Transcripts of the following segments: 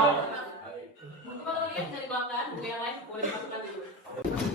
Kalau lihat dari belakang, yang lain boleh dimasukkan dulu.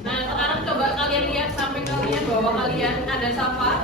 Nah, sekarang coba kalian lihat sampai kalian bahwa kalian ada sampah.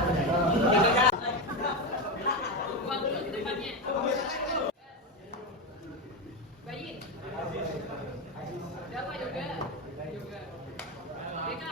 Buang dulu di depannya. Bayin. Siapa juga? Juga. Deka.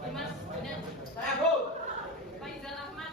Dimas, Ujang. Saya, Bu. Faizal Ahmad.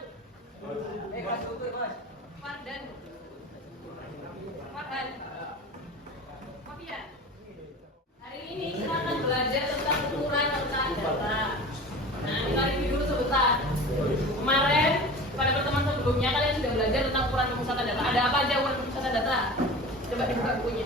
Mas Ukur, Mas. Fardan. Farhan. Mafia. Hari ini kita akan belajar tentang ukuran tentang data. Nah, kita review dulu sebentar. Kemarin pada pertemuan sebelumnya kalian sudah belajar tentang ukuran pemusatan data. Ada apa aja ukuran pemusatan data? Coba dibuka bukunya.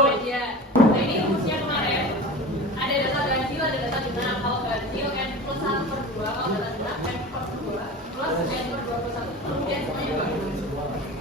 Media. Nah, ini rumusnya kemarin. Ada data ganjil, ada data genap. Kalau ganjil n plus 1/2, kalau data genap n plus 2 plus n/21. Kemudian semuanya bagus.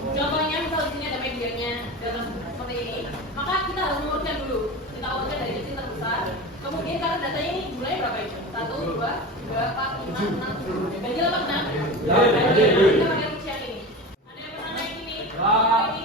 Contohnya misal di sini ada medianya data seperti ini. Maka kita harus mengurutkan dulu. Kita urutkan dari kecil terbesar. Kemudian karena datanya ini jumlahnya berapa itu? 1, 2, 3, 4, 5, 6, 7. Ganjil apa genap? Ganjil. Kita pakai rumus yang ini. Ada yang pernah naik ini? Ini.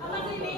Apa sih ini?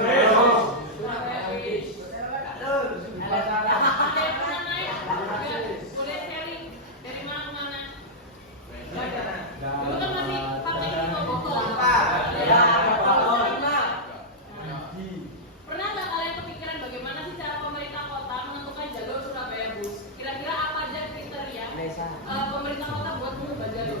Pemerintah kota buat mengubah jalur.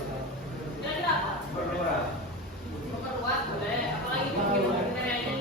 Kira-kira apa? Memperluas, boleh. Apalagi kriterianya.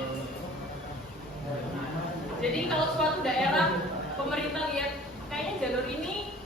Jadi kalau suatu daerah pemerintah lihat kayaknya jalur ini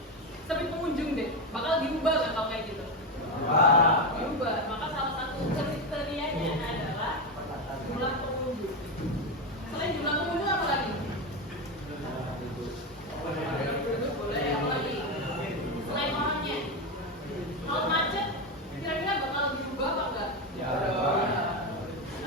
sepi pengunjung deh, bakal diubah nggak kalau kayak gitu? Diubah. Maka salah satu kriterianya adalah jumlah pengunjung. Selain jumlah pengunjung apa lagi? Boleh. Apa lagi? Selain orangnya, kalau macet, kira-kira bakal diubah apa enggak? Ya.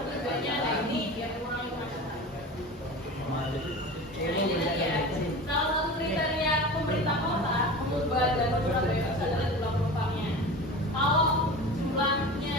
Kerjanya ada ini, biar mengurangi kemacetan. Nah, ini tadi ya. Salah satu kriteria pemerintah kota mengubah jalur Surabaya adalah jumlah penumpangnya. Kalau jumlahnya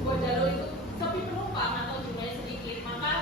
sebuah jalur itu sepi penumpang atau jumlahnya sedikit, maka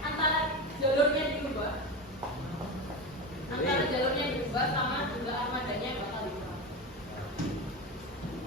antara jalurnya diubah sama jumlah armadanya bakal diubah.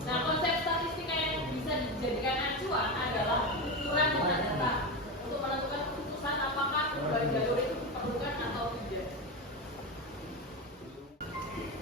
Nah, konsep statistika yang bisa dijadikan acuan adalah ukuran tentang data untuk menentukan keputusan apakah perubahan jalur itu diperlukan atau tidak.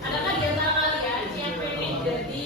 Adakah di antara kalian yang pengen jadi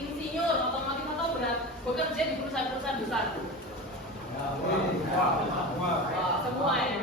insinyur, otomotif atau bekerja di perusahaan-perusahaan besar? Semua ya.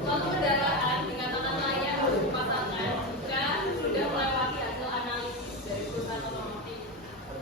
Suatu kendaraan dikatakan layak untuk dipasarkan jika sudah melewati hasil analisis dari perusahaan otomotif.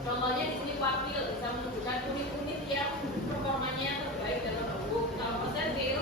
Contohnya di sini wakil bisa menunjukkan unit-unit yang performanya terbaik dalam produk. Kalau persentil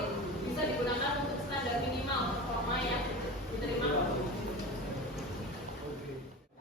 bisa digunakan untuk standar minimal performa yang diterima produk.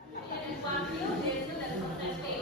Ini ada wakil, desil, dan persentil.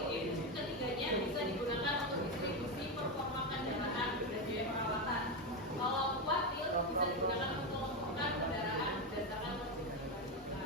Ketiganya bisa digunakan untuk distribusi performa kendaraan dan biaya perawatan. Kalau wakil bisa digunakan untuk mengelompokkan kendaraan berdasarkan spesifikasinya.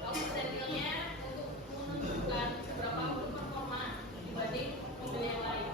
Kalau persentilnya untuk menunjukkan seberapa untuk performa dibanding mobil yang lain.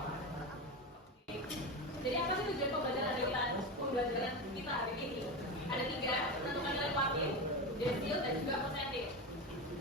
Jadi apa sih tujuan pembelajaran kita hari ini? Ada 3, menentukan nilai wakil, desil, dan juga persentil.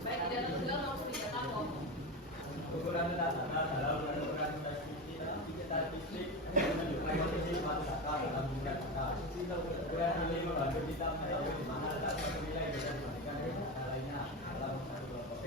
Baik di data tunggal maupun di data pokok. Ukuran data adalah ukuran statistik menunjukkan posisi suatu data dalam tingkat data. Ukuran ini membantu kita mengetahui di mana data suatu nilai bisa dibandingkan dengan data lainnya dalam satu kelompok.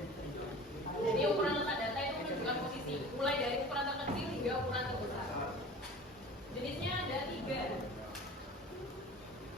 Jadi ukuran letak data itu menunjukkan posisi, mulai dari ukuran terkecil hingga ukuran terbesar. Jenisnya ada 3,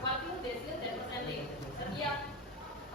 wakil, desil, dan persentil. Setiap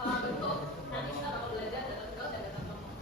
bentuk nanti kita bakal belajar data tunggal dan data pokok.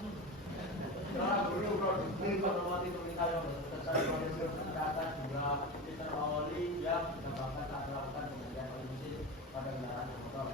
Seorang guru produktif otomotif meminta yang tentang kondisi data juga liter oli yang menyebabkan tak melakukan penggantian oli mesin pada kendaraan bermotor.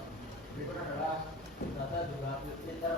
Berikut adalah data jumlah liter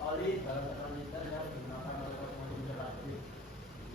oli dalam 1 liter yang digunakan oleh otomotif relatif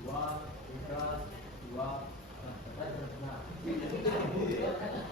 2, 3, 2, dan seterusnya.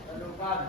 Tentukan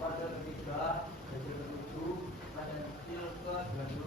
pada ketiga dari 7 pada kecil ke 12.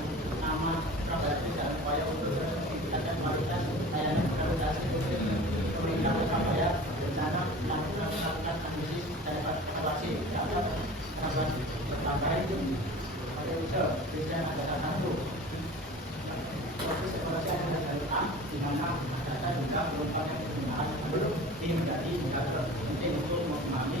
mana data juga belum pada penggunaan belum tim dari juga penting untuk memahami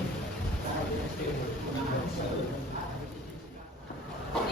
cara SPO.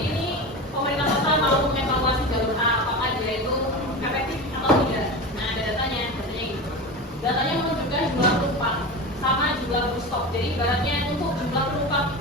Ini pemerintah kota mau mengevaluasi jalur A, apakah dia itu efektif atau tidak. Nah, ada datanya gitu. Datanya menunjukkan jumlah penumpang sama jumlah bus stop. Jadi ibaratnya untuk jumlah penumpang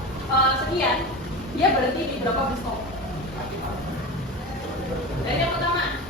sekian, dia berhenti di berapa bus stop. Dari yang pertama,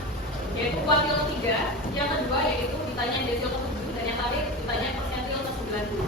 yaitu kuartil 3, yang kedua yaitu ditanya desil ke-7, dan yang terakhir ditanya persentil ke-90.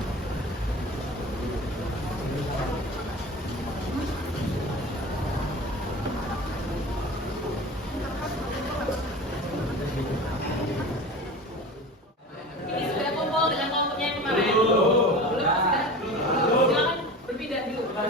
Ini sudah kumpul dengan kelompoknya yang kemarin? Belum? Sudah? Silakan berpindah dulu. 1,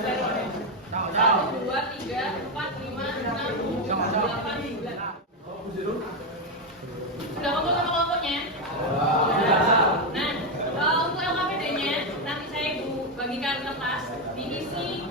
2, 3, 4, 5, 6, 7, 8, 9. Sudah kumpul sama kelompoknya? Nah, untuk LKPD-nya nanti saya bagikan kertas, diisi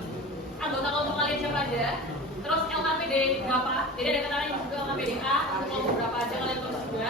anggota kelompok kalian siapa aja, terus LKPD berapa, jadi ada keterangan juga LKPD A, untuk kelompok berapa aja kalian tulis juga.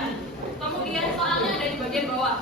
Kemudian soalnya ada di bagian bawah,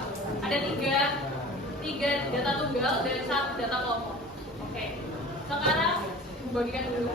ada tiga data tunggal dan 1 data kelompok. Oke, sekarang bagikan dulu.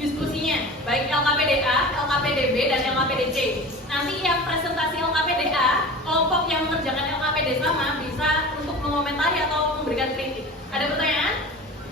Diskusinya, baik LKPDA, LKPDB, dan LKPDC. Nanti yang presentasi LKPDA, kelompok yang mengerjakan LKPD sama bisa untuk mengomentari atau memberikan kritik. Ada pertanyaan?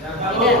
Tidak.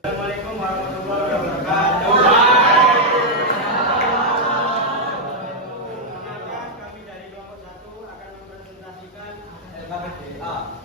Assalamualaikum warahmatullahi wabarakatuh. Kami dari kelompok 1 akan mempresentasikan LKPDA.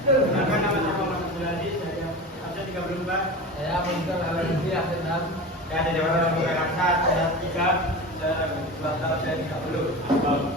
Perkenalkan nama saya Muhammad Abdul Aziz, saya absen 34. Saya Muntur Al-Arzi, absen 6. Saya ada Dewan Rambuka Raksa, saya 3. Saya 2 tahun, saya 30.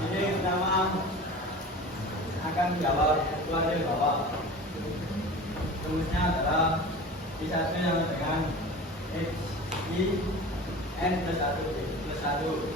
Ini pertama akan dijawab kuartil bawah. Rumusnya adalah I1 yang dengan X, Y, N plus 1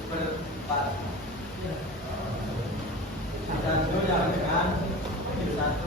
per 4. I1 yang dengan I1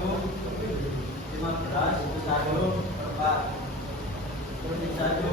15 plus 1 per 4. Terus I1.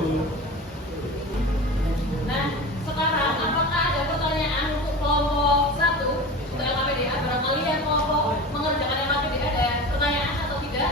Nah, sekarang apakah ada pertanyaan untuk kelompok 1 untuk LKPDA? Barangkali yang kelompok mengerjakan LKPDA ada pertanyaan atau tidak?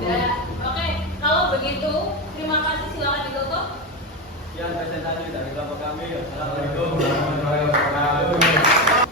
Tidak. Oke, kalau begitu terima kasih, silakan ditutup. Sekian presentasi dari kelompok kami. Assalamualaikum warahmatullahi wabarakatuh.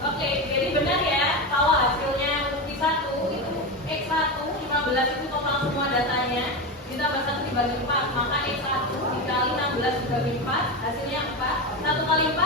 Oke, jadi benar ya, kalau hasilnya bukti 1 itu X1 15 itu total semua datanya, ditambah 1 dibagi 4, maka X1 dikali 16 dibagi 4, hasilnya 4. 1 kali 4?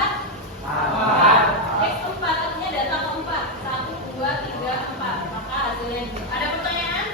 4. X4 artinya data keempat, 1, 2, 3, 4, maka hasilnya ada pertanyaan?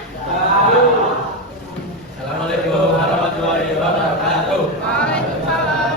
Assalamualaikum warahmatullahi wabarakatuh. Waalaikumsalam.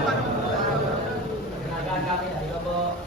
Perkenalkan kami dari kelompok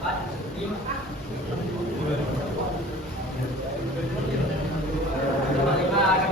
4. Kelompok 5 akan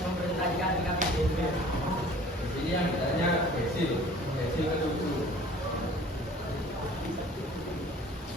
mempresentasikan LKPD. Ini yang ditanya desil ke-7.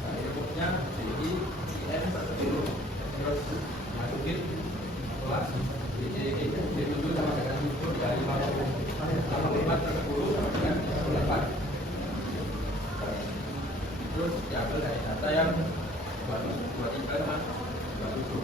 Inputnya DI, IN, terus masukin kelas D7 sama dengan input dari 54 per 10 sama dengan 8. Terus diambil dari data yang 23 sama 27.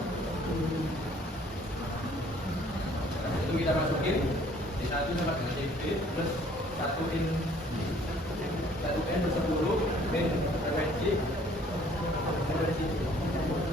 Itu kita masukin D1 sama dengan DB plus 1 in N10 min frekuensi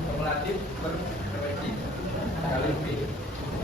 kumulatif per frekuensi kali B.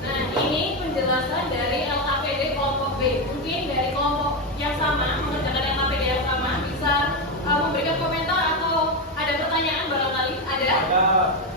Nah, ini penjelasan dari LKPD kelompok B. Mungkin dari kelompok yang sama mengerjakan LKPD yang sama bisa memberikan komentar atau ada pertanyaan barangkali? Ada?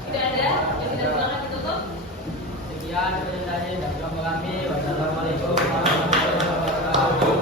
Tidak ada? Ya tidak, silakan ditutup. Sekian penjelasannya dari kami. Wassalamualaikum warahmatullahi wabarakatuh.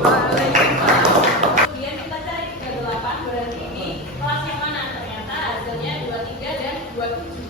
Kemudian kita cari 38, berarti ini kelas yang mana? Ternyata hasilnya 23 dan 27.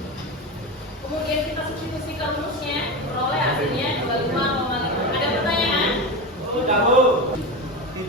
Kemudian kita substitusikan rumusnya, peroleh hasilnya 25,5. Ada pertanyaan?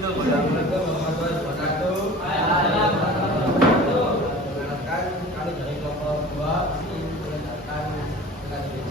Assalamualaikum warahmatullahi wabarakatuh. Perkenalkan kami dari kelompok 2 masih mengerjakan dengan BC.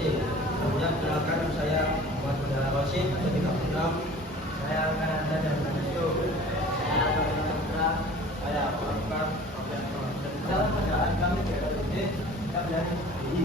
Kemudian perkenalkan saya Muhammad Bandara Rosid, ada 36. Saya akan ada dan itu. Saya akan ada. Saya akan dalam perjalanan kami ke BC, kita belajar di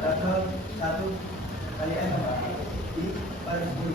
ada ke 1 kali N di per 10.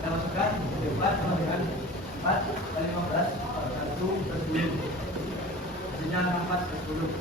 Kita masukkan 4 sama dengan 4 kali 15 1 per 10. Hasilnya 4 per 10.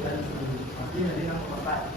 Dan hasil dari 6,4.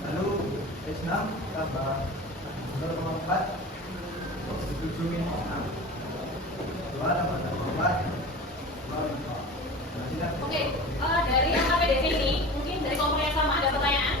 Lalu S6 tambah 0,4 7 min 6. 2 tambah 4 Oke, dari LKPD ini mungkin dari kelompok yang sama ada pertanyaan?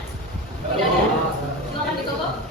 Tidak ada? Silakan ditutup.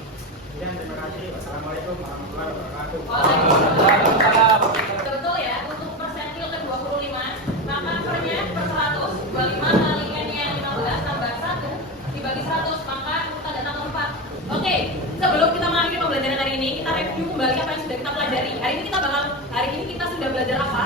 Terima kasih. Wassalamualaikum warahmatullahi wabarakatuh. Waalaikumsalam. Betul ya, untuk persentil ke 25, maka pernya per 100, 25 kali N yang 15 tambah 1 dibagi 100, maka kita datang ke 4. Oke, sebelum kita mengakhiri pembelajaran hari ini, kita review kembali apa yang sudah kita pelajari. Hari ini kita sudah belajar apa?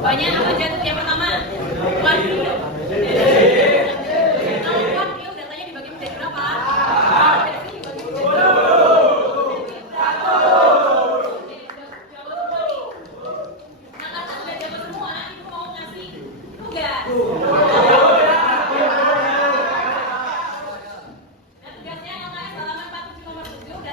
Banyak apa aja tuh? Yang pertama,